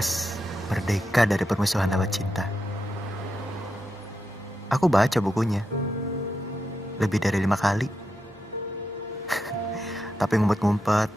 bebas, merdeka dari permusuhan lewat cinta. Aku baca bukunya lebih dari 5 kali. Tapi ngumpet-ngumpet.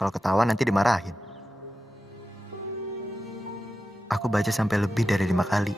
Kalau ketahuan nanti dimarahin. Aku baca sampai lebih dari 5 kali.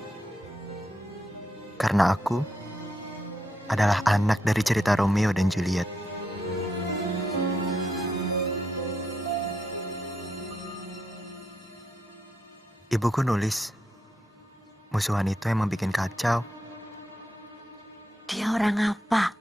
Karena aku adalah anak dari cerita Romeo dan Juliet. Ibuku nulis, musuhan itu emang bikin kacau. Dia orang apa?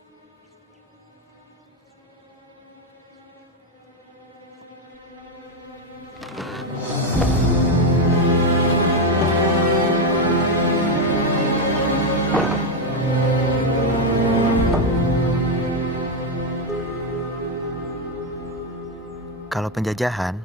Kalau penjajahan,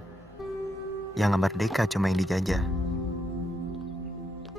yang nggak merdeka cuma yang dijajah.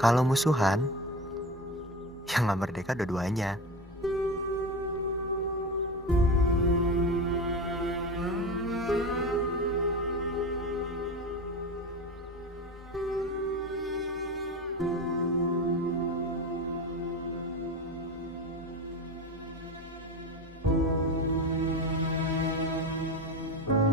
Kalau musuhan, yang nggak merdeka dua-duanya.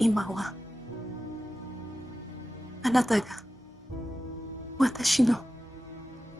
Imawa. Anata ga watashi no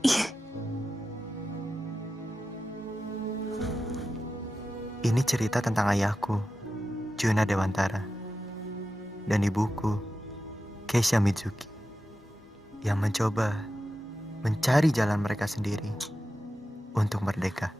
ie. Ini cerita tentang ayahku, Juna Dewantara, dan ibuku, Keisha Mizuki, yang mencoba mencari jalan mereka sendiri untuk merdeka.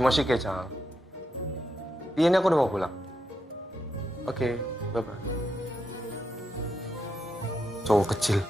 Moshi Kei-chan. Iya, ini aku udah mau pulang. Oke, bye-bye. Cowok kecil.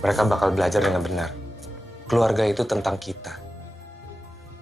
Mereka bakal belajar dengan benar. Keluarga itu tentang kita,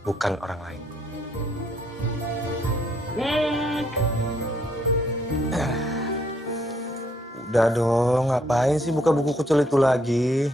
bukan orang lain. Udah dong, ngapain sih buka buku kecil itu lagi?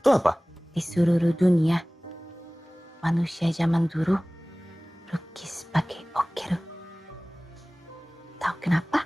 Itu apa? Di seluruh dunia, manusia zaman dulu lukis pakai okeru. Tahu kenapa?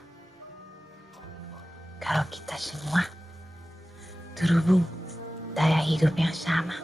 Kalau kita semua terhubung daya hidup yang sama.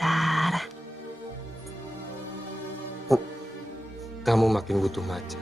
Darah. Kamu makin butuh maca.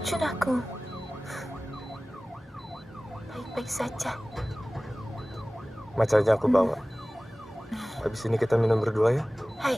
Junaku, baik-baik saja. Macanya aku bawa. Habis ini kita minum berdua ya? Hai.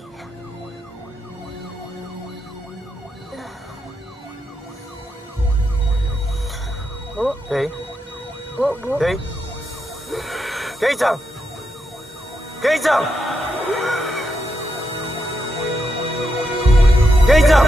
Bu. Kei. Bu. Kei. Kei-chan! Kei-chan! Kei-chan!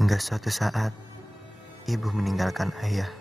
Hingga suatu saat, ibu meninggalkan ayah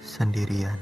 sendirian.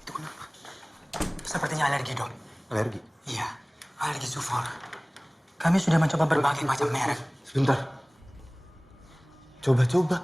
Itu kenapa? Sepertinya alergi, Dok. Alergi? Iya, alergi sulfur. Kami sudah mencoba berbagai macam merek. Sebentar. Coba-coba.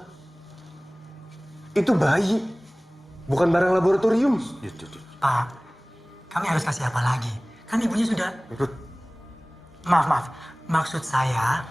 Itu bayi. Bukan barang laboratorium. Pak, kami harus kasih apa lagi? Kami punya sudah... Maaf. Maksud saya...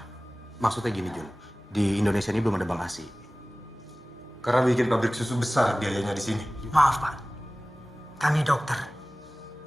Maksudnya gini, Jun. Di Indonesia ini belum ada bank ASI. Karena bikin pabrik susu besar biayanya di sini. Maaf, Pak. Kami dokter.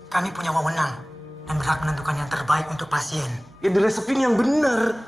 Kami punya wewenang dan berhak menentukan yang terbaik untuk pasien. Ya diresepin yang benar.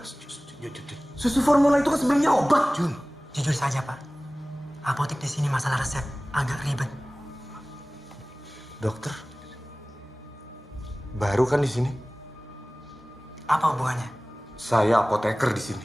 Susu formula itu kan sebelumnya obat, Jun. Jujur saja, Pak. Apotek di sini masalah resep agak ribet. Dokter, baru kan di sini? Apa hubungannya? Saya apoteker di sini.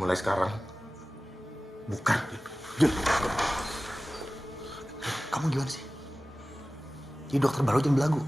Mulai sekarang, bukan. Jun, kamu gimana sih? Jadi dokter baru jangan belagu.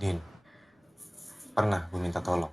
Din, pernah gue minta tolong.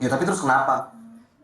Ya tapi terus kenapa?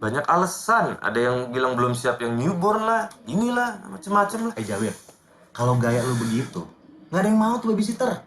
Banyak alasan. Ada yang bilang belum siap yang newborn lah, inilah, macem-macem lah. Jawir, kalau gaya lu begitu, nggak ada yang mau tuh babysitter.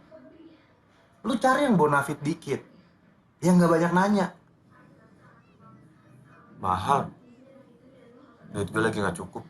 Lu cari yang bonafit dikit, yang nggak banyak nanya. Mahal. Duit gue lagi nggak cukup.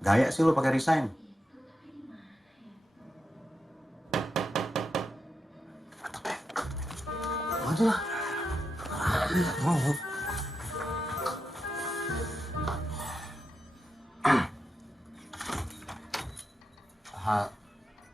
Gaya sih lu pakai resign. Aja lah. Mau.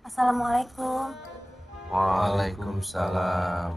Assalamualaikum. Waalaikumsalam.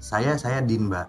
Saya Din, Mbak.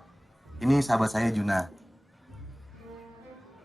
Ini sahabat saya Juna.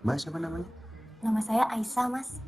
Mbak siapa namanya? Nama saya Aisyah, Mas.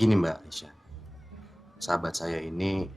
Gini Mbak Aisyah, sahabat saya ini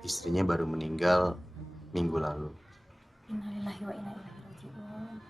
istrinya baru meninggal minggu lalu. Innalillahi wa inna ilaihi raji'un.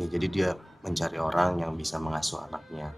Ya jadi dia mencari orang yang bisa mengasuh anaknya.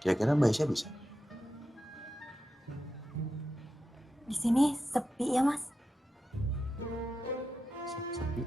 Kira-kira Mbak Aisyah bisa? Di sini sepi ya, Mas. Sepi.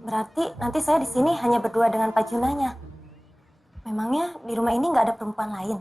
Berarti nanti saya di sini hanya berdua dengan Pak Junanya. Memangnya di rumah ini nggak ada perempuan lain?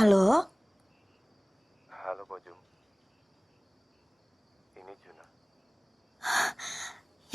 Halo? Halo, Bojum. Ini Juna.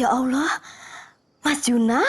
Ya Allah, Mas Juna?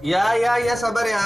Ya, sabar ya.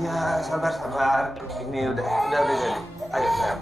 Ya, sabar. Ini udah jadi. Ayo, sayang.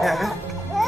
Ya kan?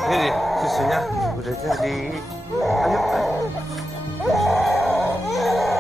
Ini susunya udah jadi. Ayo.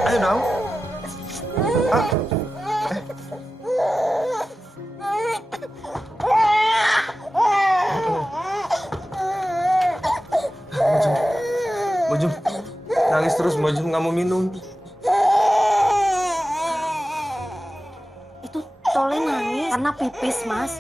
Ayo dong. Bojum, nangis terus. Bojum nggak mau minum. Itu Tole nangis karena pipis, Mas.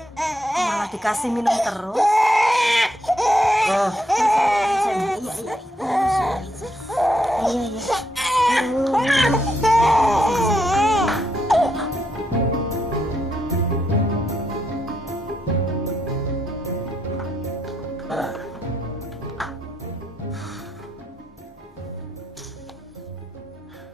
Malah dikasih minum terus. Iya.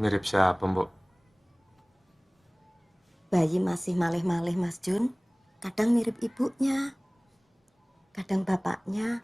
Mirip siapa, Mbok? Bayi masih malih-malih, Mas Jun. Kadang mirip ibunya, kadang bapaknya.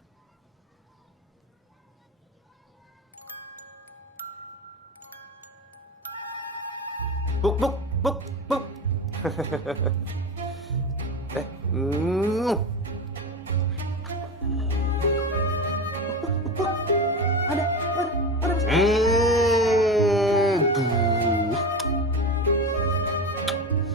Buk.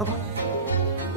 Apa?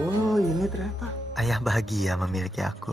Oh, ini ternyata. Ayah bahagia memiliki aku.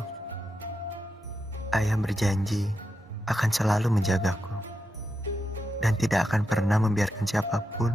Ayah berjanji akan selalu menjagaku. Dan tidak akan pernah membiarkan siapapun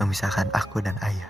memisahkan aku dan ayah.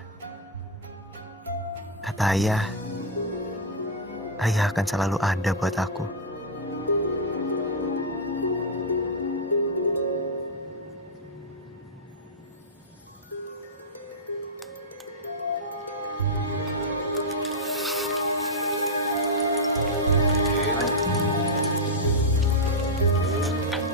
Kata ayah akan selalu ada buat aku.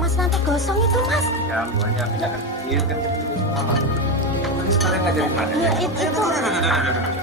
Mas, nanti gosong itu, Mas. Ya, buahnya pindahkan kecil kan kecil sama. Tadi sekalian ngajarin mana? Iya, itu.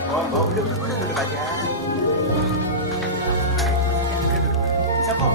Oh, udah duduk aja. Bisa kok.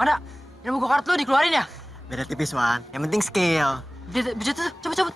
Mana? Ilmu go-kart lu dikeluarin ya? Beda tipis, Wan. Yang penting skill. Bisa tuh, cabut.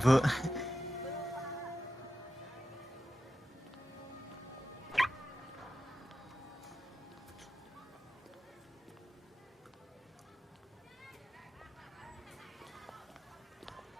Bu.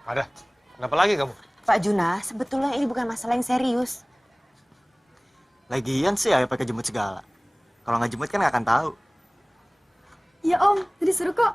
Ada. Kenapa lagi kamu? Pak Juna, sebetulnya ini bukan masalah yang serius. Lagian sih ayah pakai jemput segala. Kalau nggak jemput kan nggak akan tahu. Ya Om, tadi suruh kok.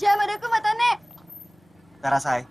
Jam adaku matane. Tarasai.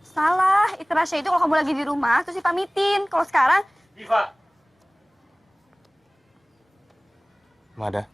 Salah, itu Rasya itu kalau kamu lagi di rumah terus dipamitin. Kalau sekarang Mada.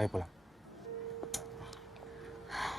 Ayo pulang.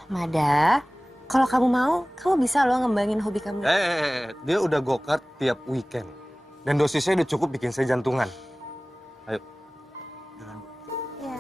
Mada, kalau kamu mau, kamu bisa loh ngembangin hobi kamu. Dia udah go-kart tiap weekend. Dan dosisnya udah cukup bikin saya jantungan. Ayo. Iya.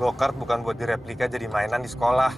Go-kart bukan buat direplika jadi mainan di sekolah.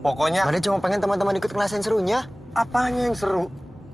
Pokoknya... Mana cuma pengen teman-teman ikut ngerasain serunya. Apanya yang seru?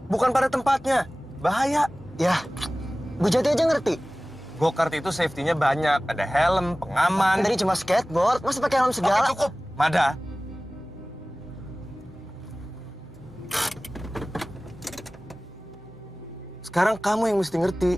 Bukan pada tempatnya. Bahaya. Ya, Bu Jati aja ngerti. Go-kart itu safety-nya banyak. Ada helm, pengaman. Tadi cuma skateboard, masa pakai helm segala? Oke, cukup. Mada. Sekarang kamu yang mesti ngerti.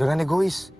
Jangan egois.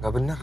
Gak benar.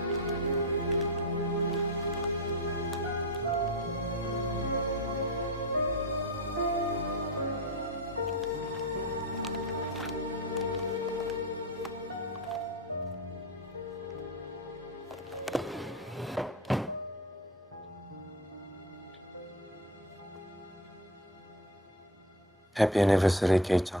Happy anniversary, Kei-chan.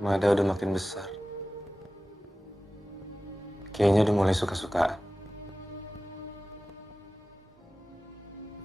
Mada udah makin besar. Kayaknya udah mulai suka-sukaan.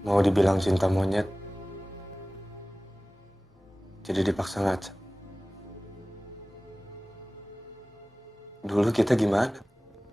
Mau dibilang cinta monyet, jadi dipaksa ngaca. Dulu kita gimana?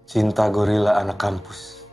Cinta gorila anak kampus.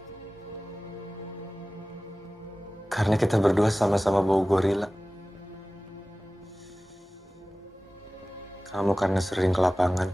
Karena kita berdua sama-sama bau gorila. Kamu karena sering ke lapangan.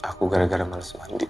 Aku gara-gara males mandi.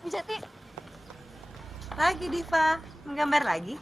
Bu Jati, Lagi Diva, menggambar lagi?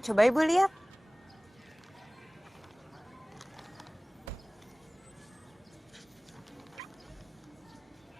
Coba Ibu lihat.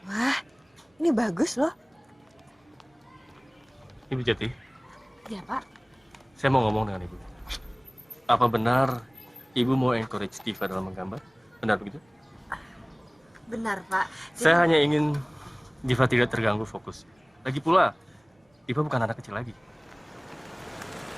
Wah, ini bagus loh. Ibu Jati, Ya Pak. saya mau ngomong dengan Ibu. Apa benar Ibu mau encourage Diva dalam menggambar? Benar begitu? Benar Pak. Saya hanya ingin Diva tidak terganggu fokus. Lagi pula, Diva bukan anak kecil lagi.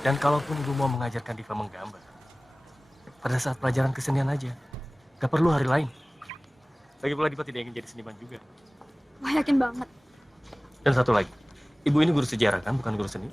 Dan kalaupun Ibu mau mengajarkan Diva menggambar, pada saat pelajaran kesenian aja. Gak perlu hari lain. Lagi pula Diva tidak ingin jadi seniman juga. Wah, yakin banget. Dan satu lagi, Ibu ini guru sejarah kan, bukan guru seni?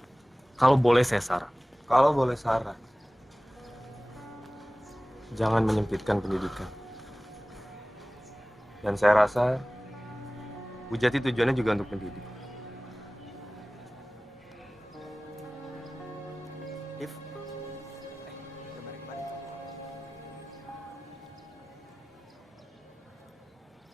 Kalau boleh saya saran. Kalau boleh saran, jangan menyempitkan pendidikan. Dan saya rasa Bu Jati tujuannya juga untuk mendidik. Div.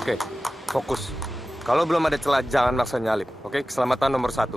Oke, fokus. Kalau belum ada celah, jangan maksa nyalip. Oke, keselamatan nomor 1.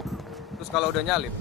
Terus kalau udah nyalip,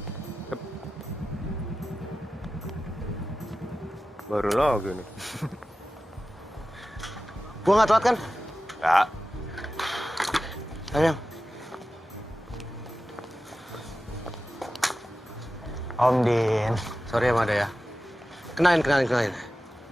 baru lagi nih. Gua nggak telat kan? Nggak. Sayang. Om Din. Sorry ya Mada ya. Kenalin.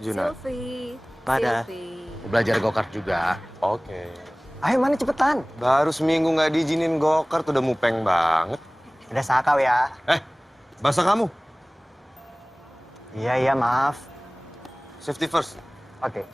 Junat. Sylvie. Pada. Gua belajar go-kart juga. Oke. Ayo mana cepetan. Baru seminggu nggak diizinin go-kart udah mupeng banget. Udah sakau ya. Bahasa kamu. Iya, maaf. Safety first. Oke.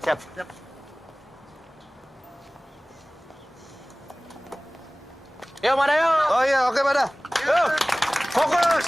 Siap. Yuk Mada yuk. Oh iya, oke Mada. Yuk. Fokus.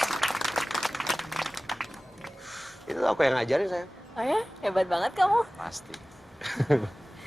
Itu aku yang ngajarin sayang. Oh ya, hebat banget kamu. Pasti.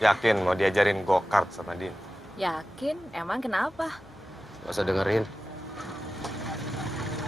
Yakin mau diajarin go-kart sama Din? Yakin? Emang kenapa? Gak usah dengerin.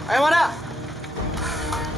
Ayo Mada.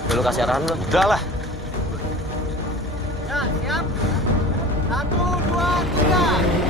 Dulu kasih arahan lu. Udah lah. Ya, siap. 1, 2, 3.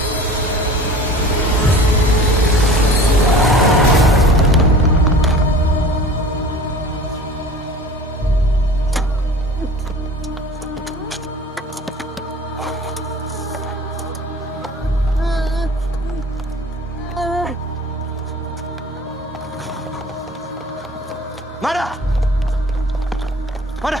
Mada!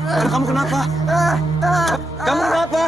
Mada, kamu kenapa? Kamu kenapa?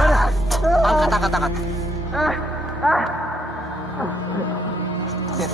Mada! Angkat. Lihat.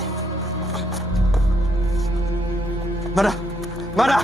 Mada!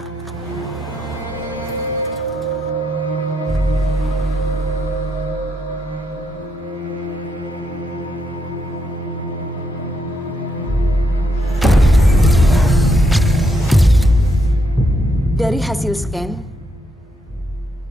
Dari hasil scan,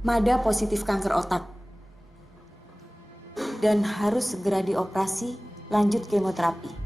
Mada positif kanker otak dan harus segera dioperasi lanjut kemoterapi.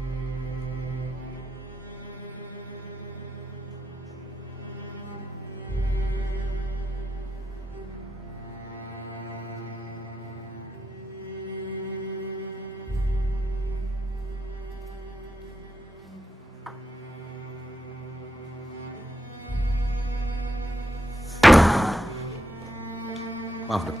Maaf dok.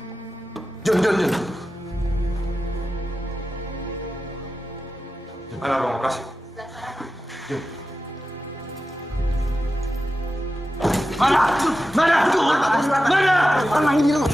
Jun. Mana ruang operasi? Mada! Tenangin diri lo.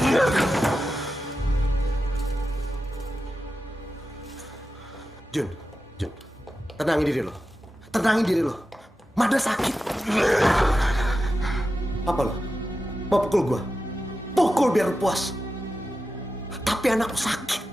Jun. Tenangin diri lo. Mada sakit. Apa lo? Mau pukul gua? Pukul biar lu puas. Tapi anakku sakit.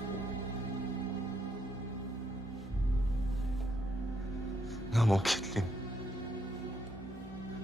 Nggak mungkin, Lin.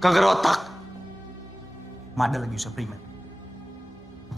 Kanker otak. Mada lagi usah primer.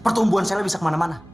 Pertumbuhan selnya bisa kemana-mana.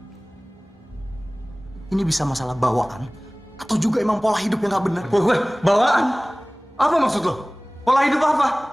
Ini bisa masalah bawaan atau juga emang pola hidup yang gak benar. Gue bawaan? Apa maksud lo? Pola hidup apa?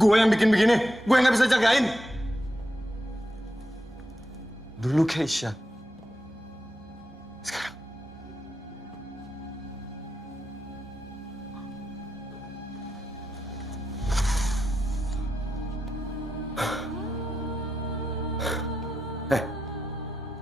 Gue yang bikin begini, gue yang nggak bisa jagain. Dulu Keisha. Sekarang.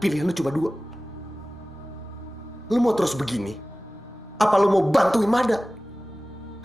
Pilihan lu cuma dua. Lu mau terus begini? Apa lu mau bantuin Mada?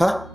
Hah?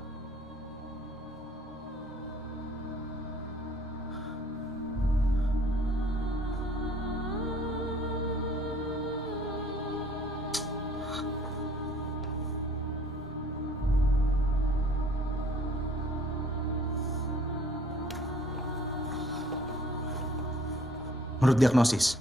Menurut diagnosis,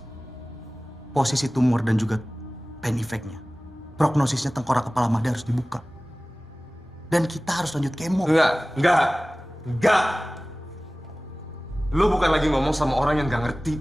posisi tumor dan juga pain effect-nya, prognosisnya tengkorak kepala Mada harus dibuka. Dan kita harus lanjut kemo. Enggak. Lu bukan lagi ngomong sama orang yang gak ngerti.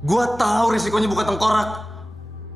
Gua tahu risikonya buka tengkorak.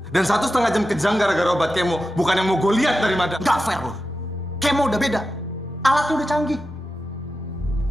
Dan 1,5 jam kejang gara-gara obat kemo, bukan yang mau gue lihat dari Mada. Nggak fair loh. Kemo udah beda. Alatnya udah canggih.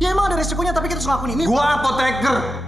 Ya emang ada risikonya, tapi kita harus ngelakuin ini. Gua apoteker.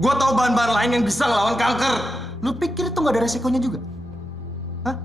Gua tahu bahan-bahan lain yang bisa ngelawan kanker. Lu pikir itu nggak ada resikonya juga? Hah?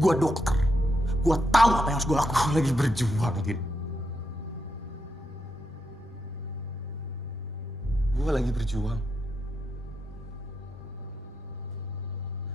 Gua dokter. Gua tahu apa yang harus gua lakukan. Gua lagi berjuang, Din. Gua lagi berjuang.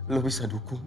Lu bisa dukung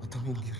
atau minggir?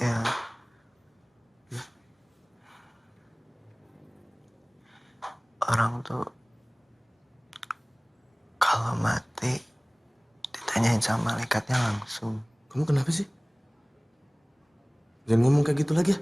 Ya. Orang tuh kalau mati ditanyain sama malaikatnya langsung. Kamu kenapa sih? Jangan ngomong kayak gitu lagi ya.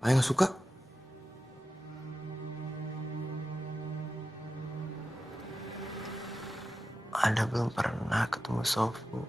Ayah nggak suka. Ada belum pernah ketemu Sofu.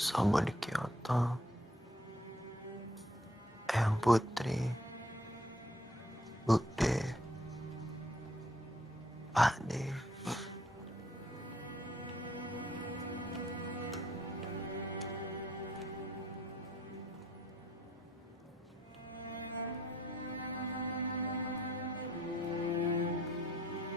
Sobo di Kyoto, Eyang Putri, Bude, Pak De.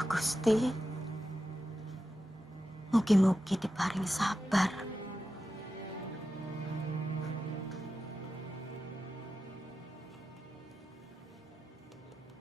Duh Gusti, mugi-mugi diparing sabar.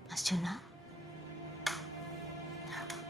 Mas Juna,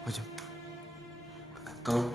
Bojong. Tolong.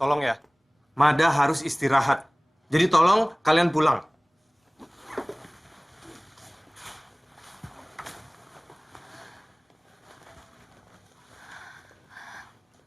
Tolong ya, Mada harus istirahat. Jadi tolong kalian pulang.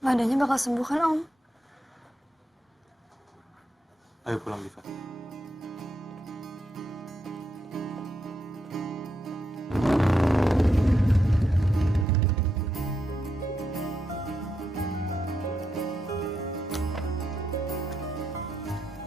Madanya bakal sembuh kan, Om? Ayo pulang, Diva.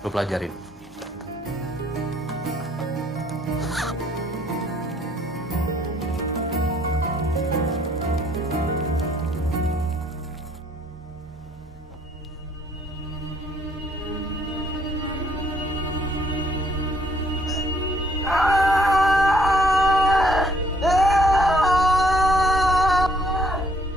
Lo pelajarin.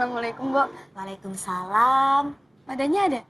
Assalamualaikum, Mbok. Waalaikumsalam. Madanya ada?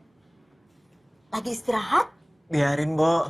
Lagi istirahat? Biarin, Bo.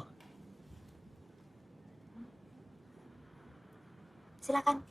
Silakan.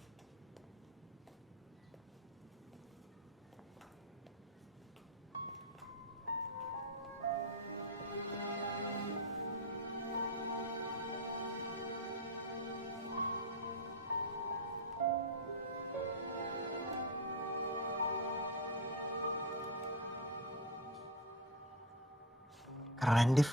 Keren, Div.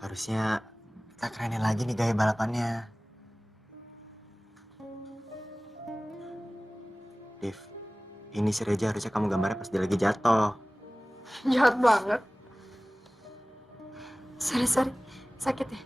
Harusnya kita kerenin lagi nih gaya balapannya. Div, ini si Reja harusnya kamu gambarnya pas dia lagi jatuh. Jahat banget. Sorry. Sakit ya?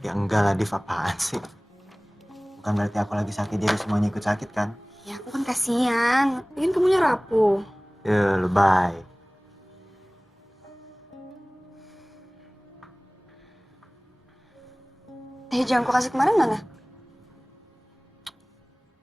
Ya enggak lah, Div, apaan sih? Bukan berarti aku lagi sakit jadi semuanya ikut sakit kan? Ya aku kan kasihan. Ingin kamunya rapuh. Ya, lebay. Hijau yang aku kasih kemarin mana?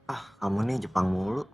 Ah, kamu nih Jepang mulu.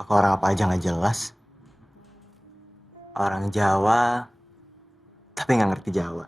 Aku orang apa aja nggak jelas. Orang Jawa, tapi nggak ngerti Jawa.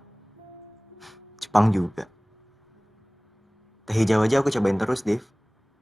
Jepang juga. Teh hijau aja aku cobain terus, Div.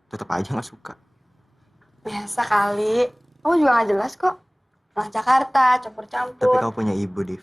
Tetap aja nggak suka. Biasa kali. Kamu juga gak jelas kok. Orang Jakarta, Tapi campur-campur. kamu punya ibu, Div.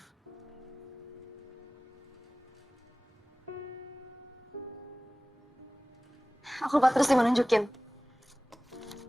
Aku lupa terus nih nunjukin.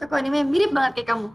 Toko anime mirip banget kayak kamu.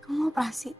Kamu mau operasi?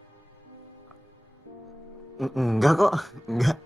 Enggak kok, enggak.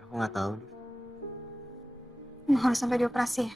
Aku nggak tahu, Div. Emang harus sampai dioperasi ya?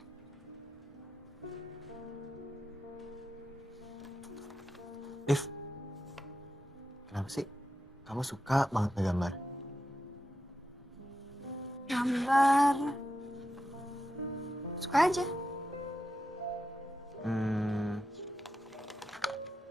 Div, kenapa sih kamu suka banget ngegambar? Gambar. Suka aja.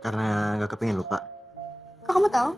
Karena nggak kepingin lupa. Kok kamu tahu?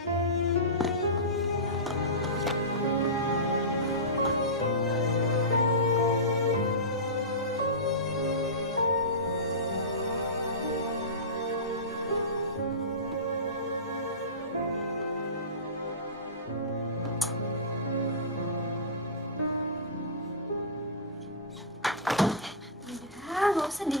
Udah, gak usah deh.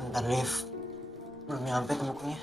Bentar, Div. Belum nyampe tuh bukunya.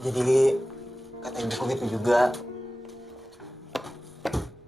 Jadi, kata ibuku gitu juga.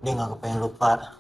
Dia nggak kepengen lupa.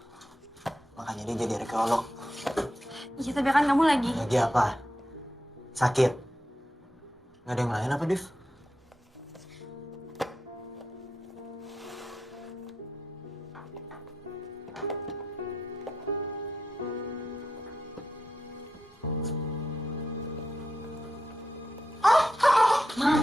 Makanya dia jadi arkeolog. Iya, tapi kan kamu lagi. Lagi apa? Sakit? Nggak ada yang lain apa, Div?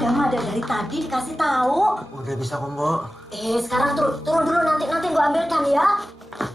Mada dari tadi dikasih tahu. Udah bisa kok, Mbok. Sekarang turun dulu nanti gue ambilkan ya.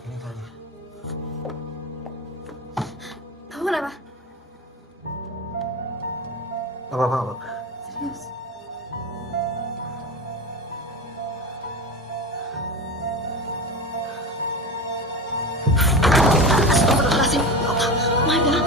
Ini kali ya. Kamu kenapa? Nggak apa-apa, nggak apa-apa. Serius? Astagfirullahaladzim. Mada.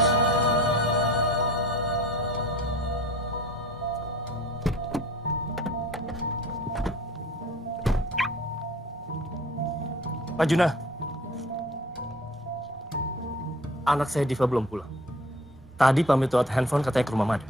Pak Juna, anak saya Diva belum pulang. Tadi pamit lewat handphone katanya ke rumah Mada.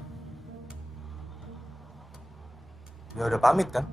Ya udah pamit kan?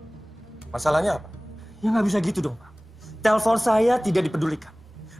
Masalahnya apa? Ya nggak bisa gitu dong, Pak. Telepon saya tidak dipedulikan.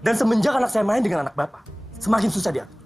Dan semenjak anak saya main dengan anak Bapak, semakin susah diatur.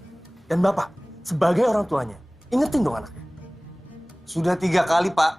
Dan Bapak, sebagai orang tuanya, ingetin dong anaknya. Sudah 3 kali, Pak.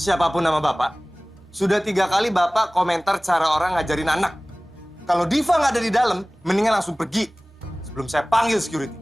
Siapapun nama Bapak. Sudah 3 kali Bapak komentar cara orang ngajarin anak. Kalau Diva nggak ada di dalam, mendingan langsung pergi. Sebelum saya panggil security.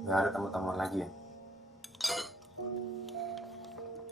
Nggak ada tamu-tamuan lagi ya?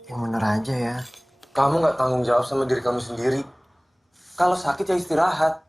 Yang bener aja ya. Kamu nggak tanggung jawab sama diri kamu sendiri. Kalau sakit ya istirahat.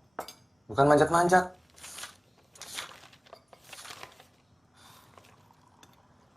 Bukan manjat-manjat.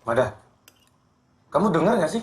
Mada, kamu dengar nggak sih?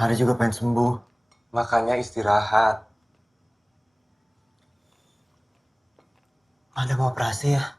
Mada juga pengen sembuh. Makanya istirahat. Mada mau operasi ya?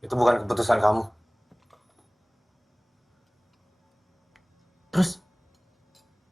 Itu bukan keputusan kamu. Terus,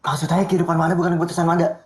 maksud saya kehidupan Mada bukan keputusan Mada.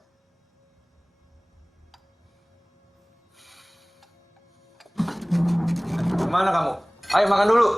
Kemana kamu? Ayo makan dulu.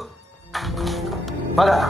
Mada.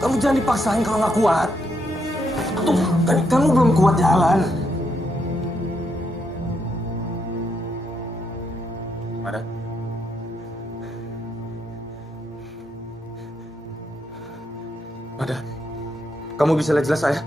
Kamu jangan dipaksain kalau nggak kuat. Tuh, kan kamu belum kuat jalan. Mada. Mada. Kamu bisa lihat jelas saya?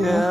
Ya.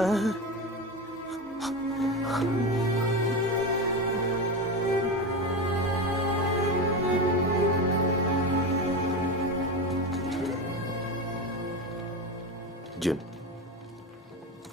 Jun,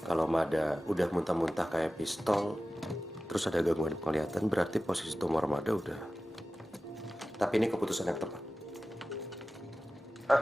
kalau Mada udah muntah-muntah kayak pistol, terus ada gangguan penglihatan, berarti posisi tumor Mada udah. Tapi ini keputusan yang tepat.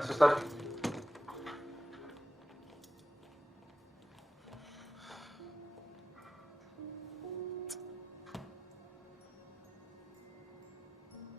Suster.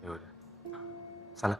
Ya udah. Sana.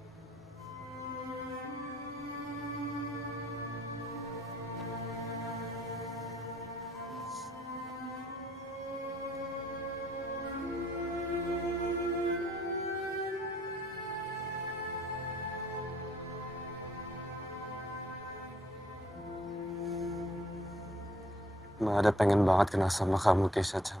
Emang ada pengen banget kenal sama kamu, Keisha Chan.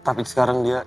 Tapi sekarang dia...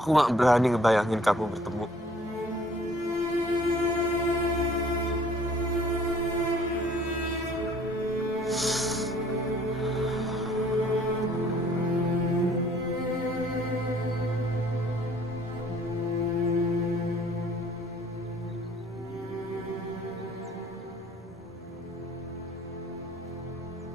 Aku gak berani ngebayangin kamu bertemu.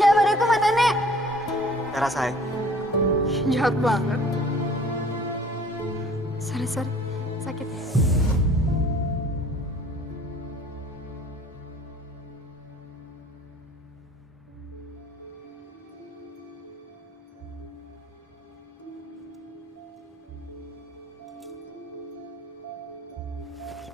Jangan padaku matanya. Cara saya. Jahat banget. Sorry, sakit.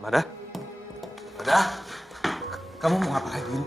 Mada? Mada? Kamu mau ngapain?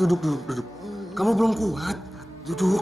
Duduk. Kamu belum kuat. Duduk.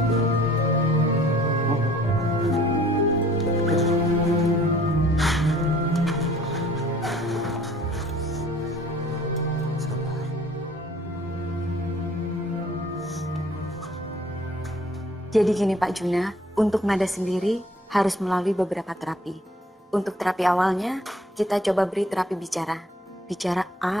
Jadi gini Pak Juna, untuk Mada sendiri harus melalui beberapa terapi. Untuk terapi awalnya, kita coba beri terapi bicara. Bicara A,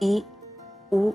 I, U,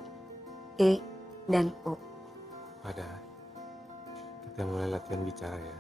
E, dan O. Mada, kita mulai latihan bicara ya.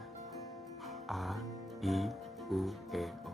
A, I, U, E, O.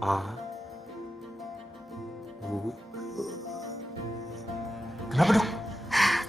A, U. Kenapa dok?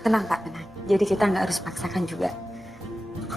Tenang Pak, tenang. Jadi kita nggak harus paksakan juga.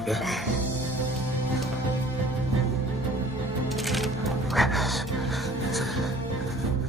Ya.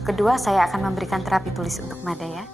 Kedua, saya akan memberikan terapi tulis untuk Mada ya.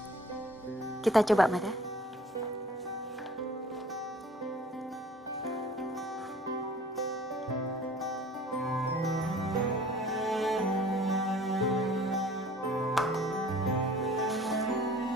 Kita coba Mada.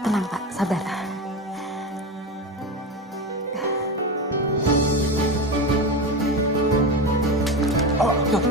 Tenang Pak, sabar. Oh, oke.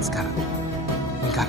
Sekarang, lingkar.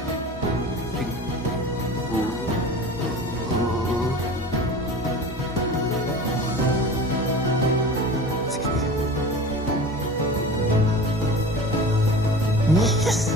Yes.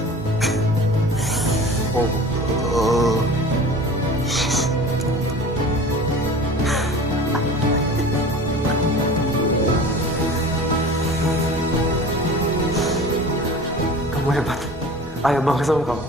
Oh. Kamu hebat. Ayah bangga sama kamu.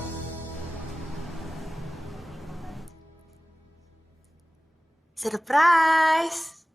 Surprise!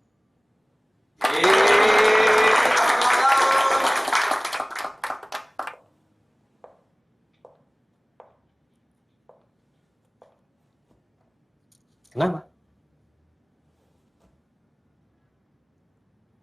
Kenapa?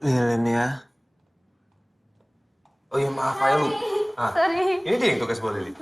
Lilin ya. Oh iya maaf ayah lu. Ah, Sorry. ini dia yang tugas buat Lili.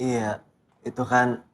Iya, itu kan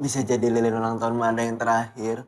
bisa jadi lilin ulang tahun Mada yang terakhir.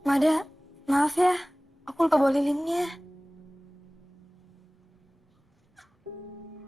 Mada, maaf ya. Aku lupa bawa lilinnya.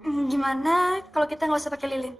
Gimana kalau kita nggak usah pakai lilin?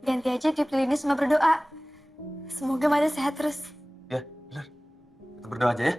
Ganti aja tiup lilinnya sama berdoa. Semoga Mada sehat terus. Ya, benar. Kita berdoa aja ya.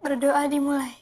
Berdoa dimulai.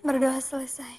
Berdoa selesai.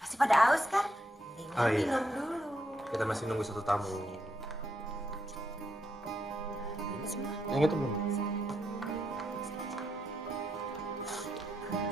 Masih pada haus kan? Oh iya. Minum dulu. Kita masih nunggu satu tamu. Yang itu belum.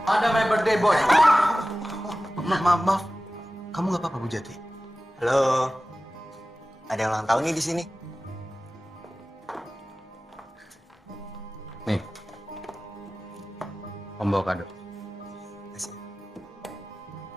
Ada my birthday boy. Maaf. Kamu nggak apa-apa Bu Jati? Halo. Ada yang ulang tahun nih di sini. Nih. Om bawa kado. Kasih.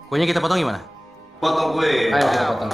Kuenya kita potong gimana? Potong kue. Ayo kita potong.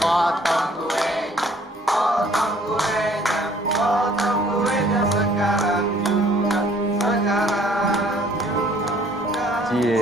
Cie.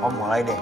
Om mulai deh.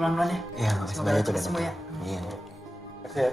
Pelan-pelan ya. Iya, makasih banyak udah Semua ya. datang. Iya. Kasih ya.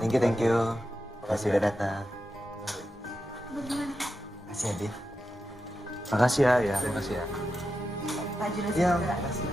Thank you. Makasih udah datang. Makasih ya, Din. Makasih ya. Makasih ya. Pak Juna Iya, segera. makasih.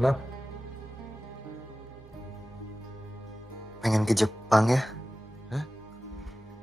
Kenapa? Pengen ke Jepang ya? Hah?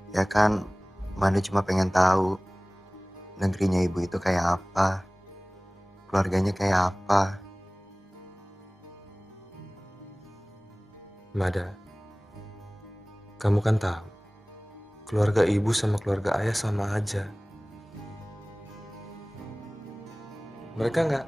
Ya kan, Manu cuma pengen tahu negerinya ibu itu kayak apa, keluarganya kayak apa. Mada, Kamu kan tahu, keluarga ibu sama keluarga ayah sama aja. Mereka nggak.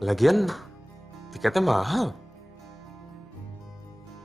Lagian tiketnya mahal.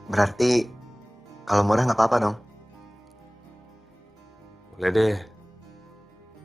Berarti kalau murah nggak apa-apa dong. Boleh deh,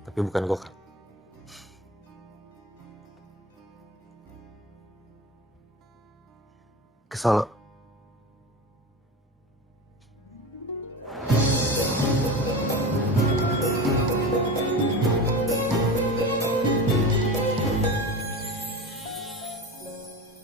tapi bukan gokar. Ke Solo.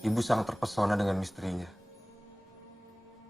Ibu sangat terpesona dengan misterinya.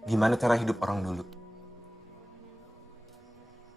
Gimana cara hidup orang dulu?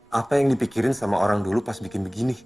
Apa yang dipikirin sama orang dulu pas bikin begini?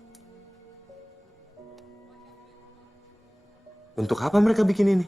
Untuk apa mereka bikin ini?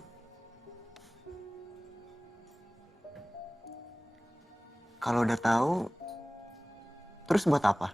Kalau udah tahu, terus buat apa?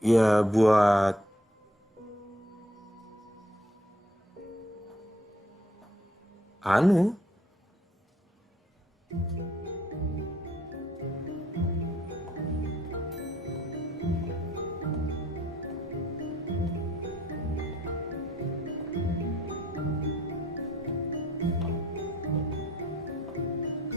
Ya buat anu.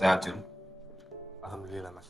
Sehat, Jun? Alhamdulillah, Mas.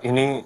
Ini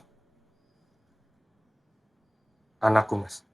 anakku, Mas.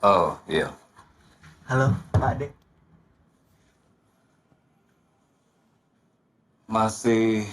Oh, iya. Halo, Pak Ade. Masih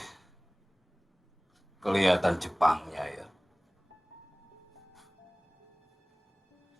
kelihatan Jepangnya ya.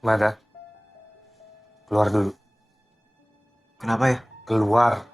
Mada, keluar dulu. Kenapa ya? Keluar.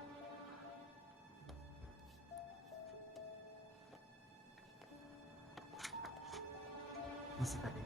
Masih Pak Ade.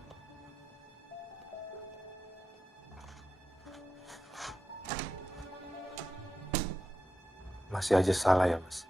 Masih aja salah ya, Mas.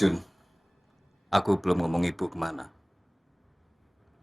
Jun, aku belum ngomong ibu kemana.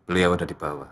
Beliau udah dibawa.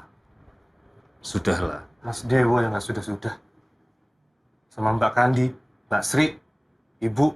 Sudahlah. Mas Dewo yang nggak sudah-sudah. Sama Mbak Kandi, Mbak Sri, Ibu,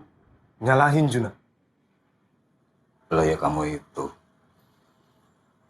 nyalahin Juna. Lah ya kamu itu.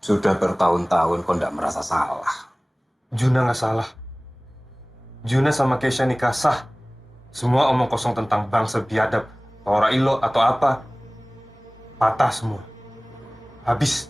Sudah bertahun-tahun kok nggak merasa salah. Juna nggak salah. Juna sama Keisha nikah sah. Semua omong kosong tentang bangsa biadab, Paura Ilo atau apa, patah semua. Habis.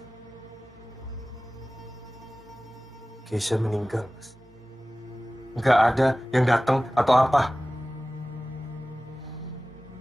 Keisha meninggal, Mas. Nggak ada yang datang atau apa.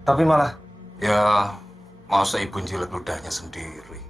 Tapi malah... Ya, masa ibu jilat ludahnya sendiri.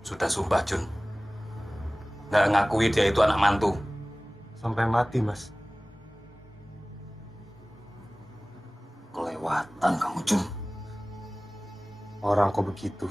Sudah sumpah, Jun. Nggak ngakui dia itu anak mantu. Sampai mati, Mas. Kelewatan kamu, Jun. Orang kok begitu.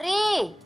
Ri.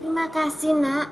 Terima kasih, Nak.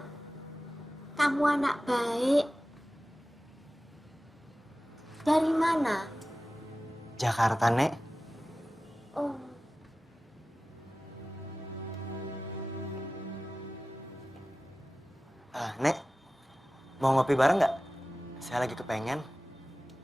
Kamu anak baik. Dari mana? Jakarta, Nek. Oh, Nek, mau ngopi bareng nggak? Saya lagi kepengen.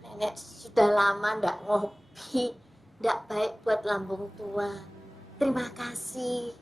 Nenek sudah lama ndak ngopi. Ndak baik buat lambung tua. Terima kasih.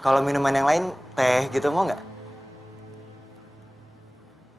Kalau minuman yang lain, teh gitu mau nggak?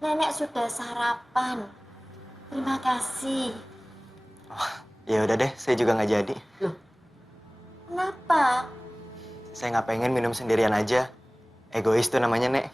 Nenek sudah sarapan. Terima kasih. Ya udah deh, saya juga nggak jadi. Kenapa? Saya nggak pengen minum sendirian aja. Egois tuh namanya, Nek.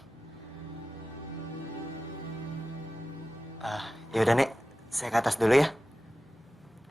Ya udah, Nek. Saya ke atas dulu ya.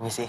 Misi.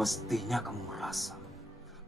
Mestinya kamu merasa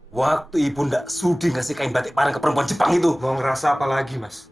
waktu ibu ndak sudi ngasih kain batik parang ke perempuan Jepang itu. Mau ngerasa apa lagi, Mas?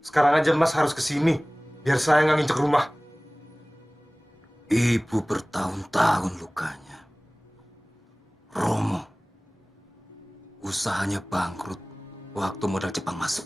Sekarang aja Mas harus kesini, biar saya nggak nginjek rumah. Ibu bertahun-tahun lukanya. Romo, usahanya bangkrut waktu modal Jepang masuk.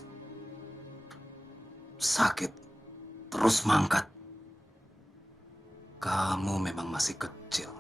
Sakit, terus mangkat. Kamu memang masih kecil.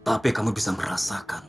Tapi kamu bisa merasakan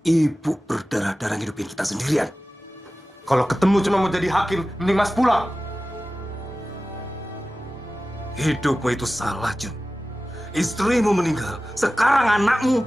ibu berdarah-darah hidupin kita sendirian. Kalau ketemu cuma mau jadi hakim, mending Mas pulang. Hidupmu itu salah, Jun. Istrimu meninggal, sekarang anakmu.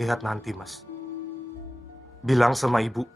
Lihat nanti, Mas. Bilang sama ibu,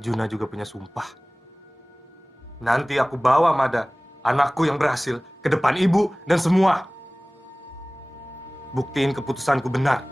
Juna juga punya sumpah. Nanti aku bawa Mada, anakku yang berhasil, ke depan ibu dan semua. Buktiin keputusanku benar.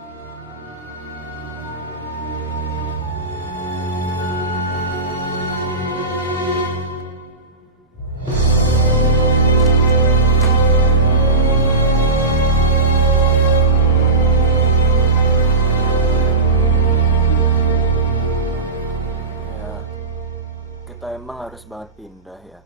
Harus banget pindah ya.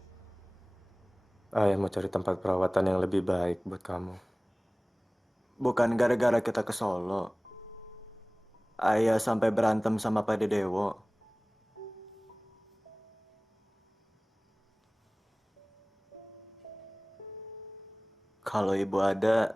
Ayah mau cari tempat perawatan yang lebih baik buat kamu. Bukan gara-gara kita ke Solo. Ayah sampai berantem sama Pak Dedewo. Kalau ibu ada,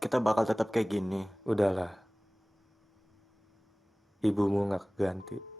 kita bakal tetap kayak gini. Udahlah. Ibumu nggak keganti.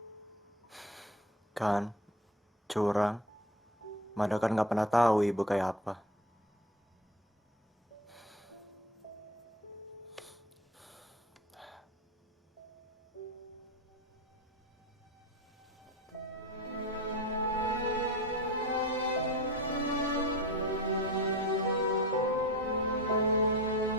Kan, curang. Mada kan nggak pernah tahu ibu kayak apa.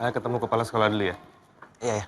Ayah ketemu kepala sekolah dulu ya. Iya ya.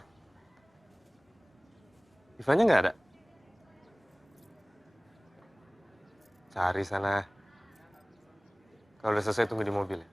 Ivanya nggak ada? Cari sana. Kalau udah selesai tunggu di mobil ya.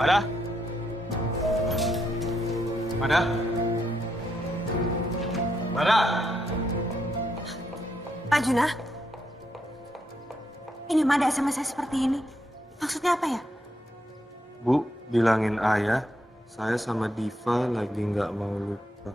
Mada? Mada? Mada? Pak Juna, ini Mada sama saya seperti ini. Maksudnya apa ya? Bu, bilangin ayah, saya sama Diva lagi nggak mau lupa.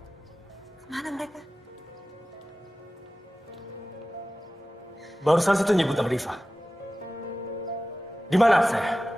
Kemana mereka? Barusan situ nyebut sama Diva. Di mana saya?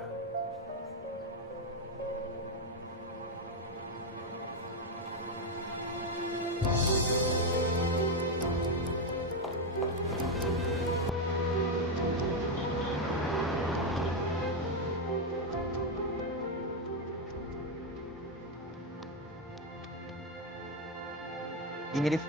Ini, Div.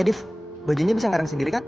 Div, bajunya bisa ngarang sendiri kan?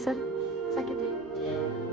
Set, sakit ya.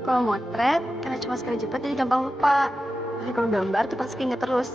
Kalau motret, karena cuma sekali jepit jadi gampang lupa. Tapi kalau gambar tuh pasti inget terus.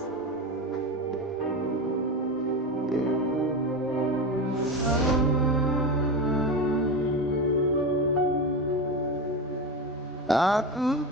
Aku.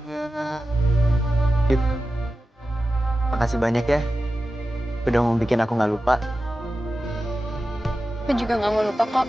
Div, makasih banyak ya. Udah mau bikin aku nggak lupa. Aku juga nggak mau lupa kok.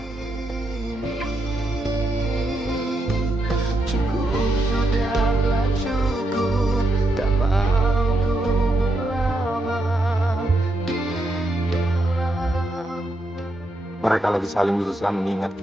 Mereka lagi saling berusaha mengingat.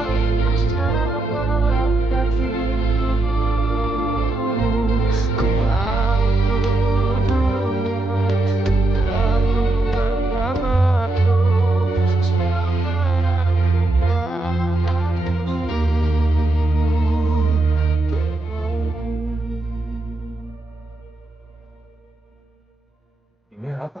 Ini apa?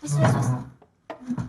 Wis.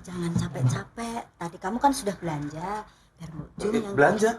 Jangan capek-capek. Tadi kamu kan sudah belanja. Biar Mujun yang Belanja?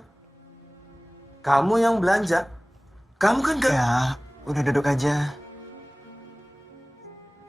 Kamu yang belanja? Kamu kan gak... Ya, udah duduk aja.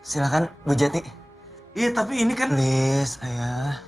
Silakan, Bu Jati. Iya, tapi ini kan... Please, ayah.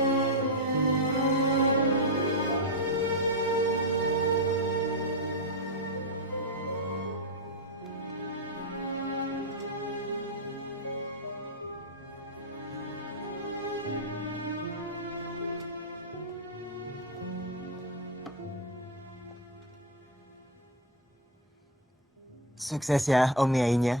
Sukses ya Om Yainya.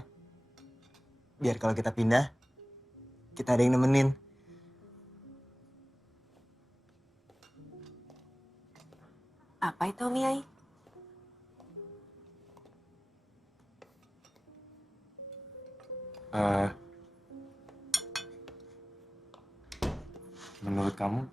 Biar kalau kita pindah, kita ada yang nemenin. Apa itu Om Yai? Menurut kamu,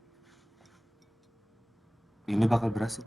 ini bakal berhasil?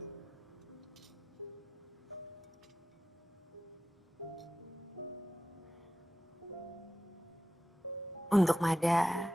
Untuk Mada,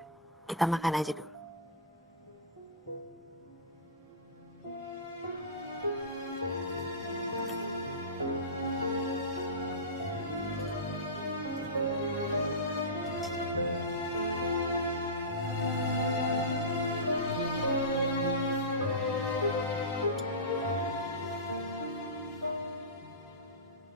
kita makan aja dulu.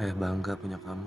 Ayah bangga punya kamu.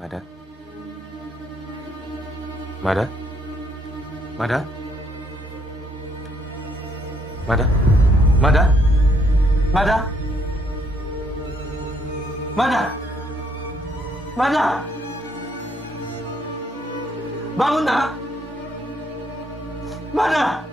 Mada? Mada? Mada? Mada? Mada? Mada? Mada? Mada? Bangun, nak! Mada!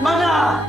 Mada!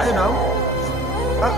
Ayo dong. Ah.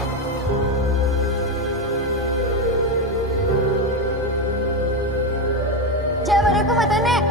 Jangan padaku mata nek.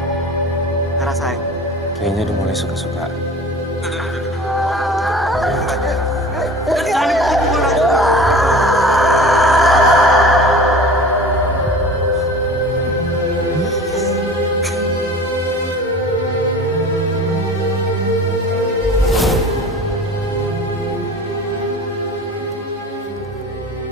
Ngerasain. Kayaknya udah mulai suka-suka.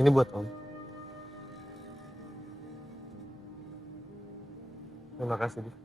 Ini buat Om. Terima kasih, Div.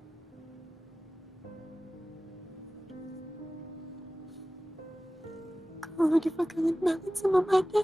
Kalau Diva kangen banget sama Mada.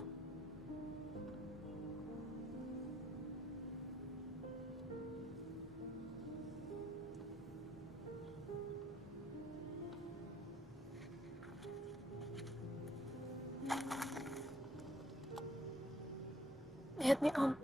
Lihat nih Om,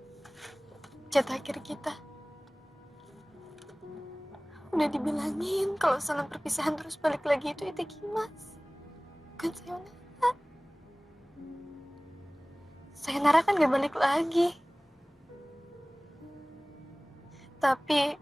chat akhir kita. Udah dibilangin kalau salam perpisahan terus balik lagi itu Itekimas. Bukan sayonara. Sayonara kan gak balik lagi. Tapi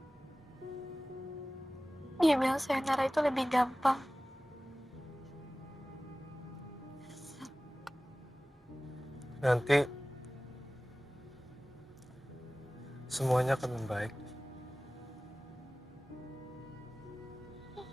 dia bilang sayonara itu lebih gampang. Nanti semuanya akan membaik.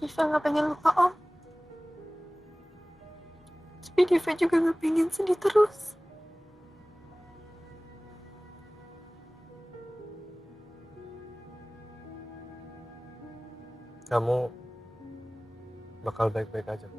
Diva gak pengen lupa Om. Tapi Diva juga gak pengen sedih terus. Kamu bakal baik-baik aja.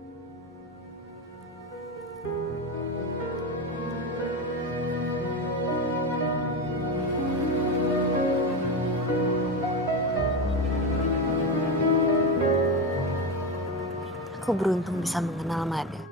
Aku beruntung bisa mengenal Mada.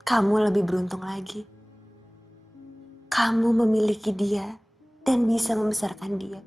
Kamu lebih beruntung lagi. Kamu memiliki dia dan bisa membesarkan dia.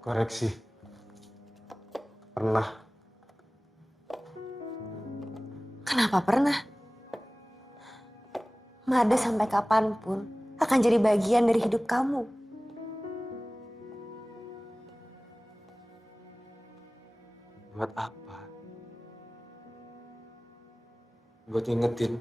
Koreksi. Pernah. Kenapa pernah? Mada sampai kapanpun akan jadi bagian dari hidup kamu. Buat apa? Buat ngingetin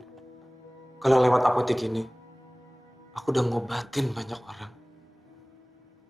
kalau lewat apotek ini aku udah ngobatin banyak orang.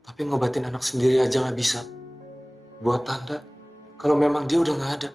Tapi ngobatin anak sendiri aja nggak bisa. Buat tanda kalau memang dia udah nggak ada.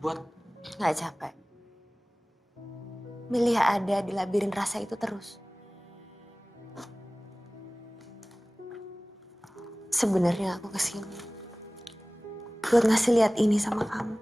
Buat Nggak capek. Milih ada di labirin rasa itu terus. Sebenarnya aku kesini buat ngasih lihat ini sama kamu.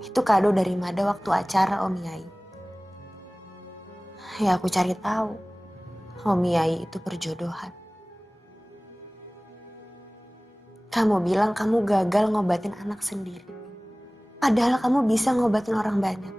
Itu kado dari Mada waktu acara Om Yai. Ya aku cari tahu, Om Yai itu perjodohan. Kamu bilang kamu gagal ngobatin anak sendiri. Padahal kamu bisa ngobatin orang banyak.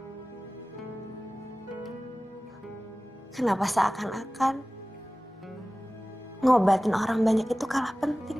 Kenapa seakan-akan ngobatin orang banyak itu kalah penting?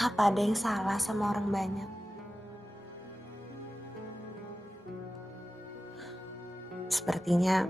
Apa ada yang salah sama orang banyak? Sepertinya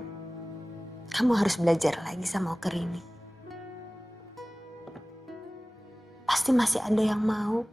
kamu harus belajar lagi sama Oker ini. Pasti masih ada yang mau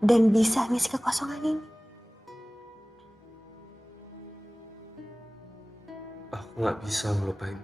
dan bisa ngisi kekosongan ini. aku nggak bisa ngelupain.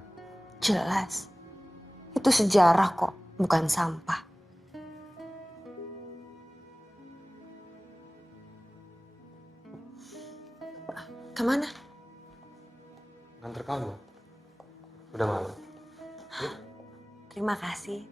Jelas. Itu sejarah kok, bukan sampah. Kemana? Nganter kamu. Udah malam. Terima kasih.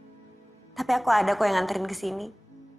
Tapi aku ada kok yang nganterin ke sini.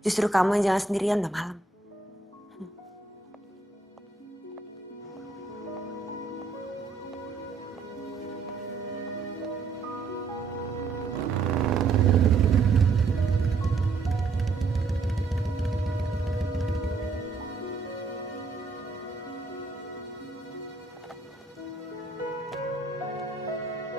Justru kamu yang jalan sendirian udah malam.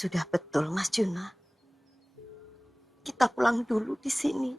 Sudah betul, Mas Juna. Kita pulang dulu di sini.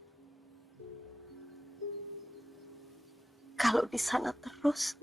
Kalau di sana terus,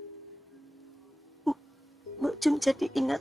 Mbak Jum jadi ingat.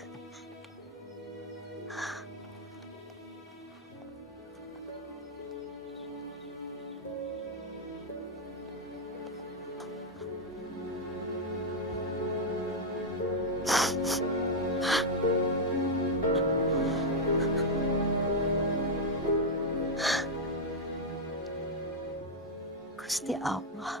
Gusti Allah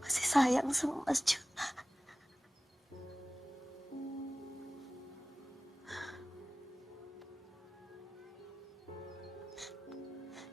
masih sayang sama Mas Juna.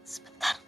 Sebentar.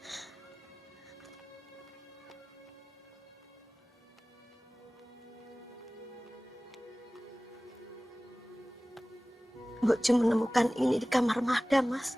Mbok Jum menemukan ini di kamar Mada, Mas.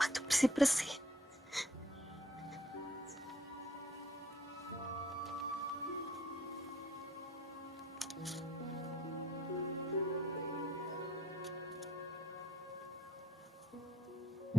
Waktu bersih-bersih.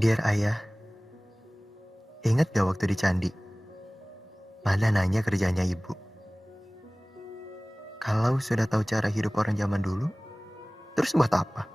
Dear Ayah, ingat gak waktu di Candi? Mada nanya kerjanya ibu. Kalau sudah tahu cara hidup orang zaman dulu, terus buat apa?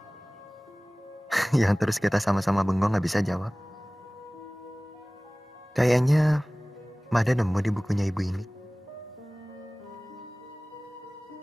Yang terus kita sama-sama bengong gak bisa jawab. Kayaknya Mada nemu di bukunya ibu ini.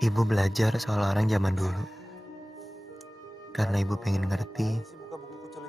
Ibu belajar soal orang zaman dulu. Karena ibu pengen ngerti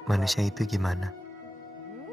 manusia itu gimana.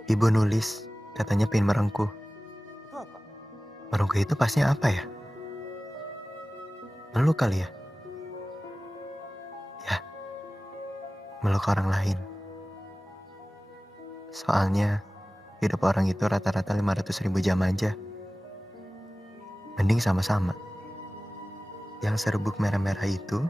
Ibu nulis, katanya pengen merengkuh. Merengkuh itu pasnya apa ya? Meluk kali ya? Ya, meluk orang lain. Soalnya hidup orang itu rata-rata 500.000 jam aja. Mending sama-sama. Yang serbuk merah-merah itu,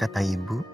kata ibu,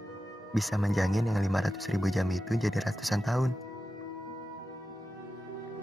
bisa menjangin yang 500.000 jam itu jadi ratusan tahun.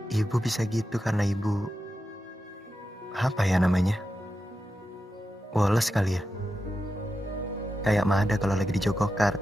Ibu bisa gitu karena ibu, apa ya namanya? Woles kali ya? Kayak Mada kalau lagi di jogokart.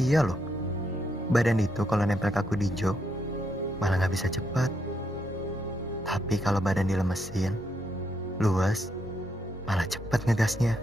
Iya loh, badan itu kalau nempel kaku di jok, malah gak bisa cepat. Tapi kalau badan dilemesin, luas, malah cepat ngegasnya.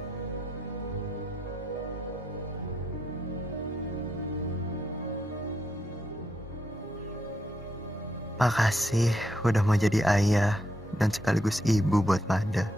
Makasih udah mau jadi ayah dan sekaligus ibu buat Mada.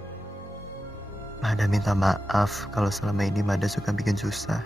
Mada minta maaf kalau selama ini Mada suka bikin susah.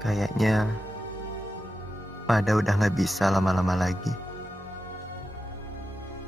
Kayaknya Mada udah gak bisa lama-lama lagi.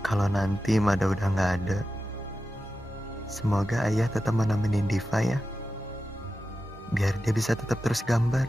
Kalau nanti Mada udah gak ada, semoga ayah tetap menemenin Diva ya. Biar dia bisa tetap terus gambar.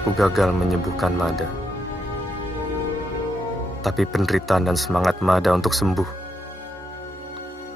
Aku gagal menyembuhkan Mada. Tapi penderitaan dan semangat Mada untuk sembuh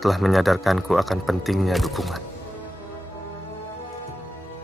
telah menyadarkanku akan pentingnya dukungan.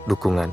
Dukungan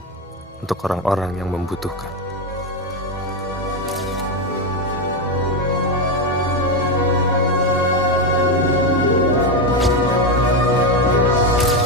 untuk orang-orang yang membutuhkan.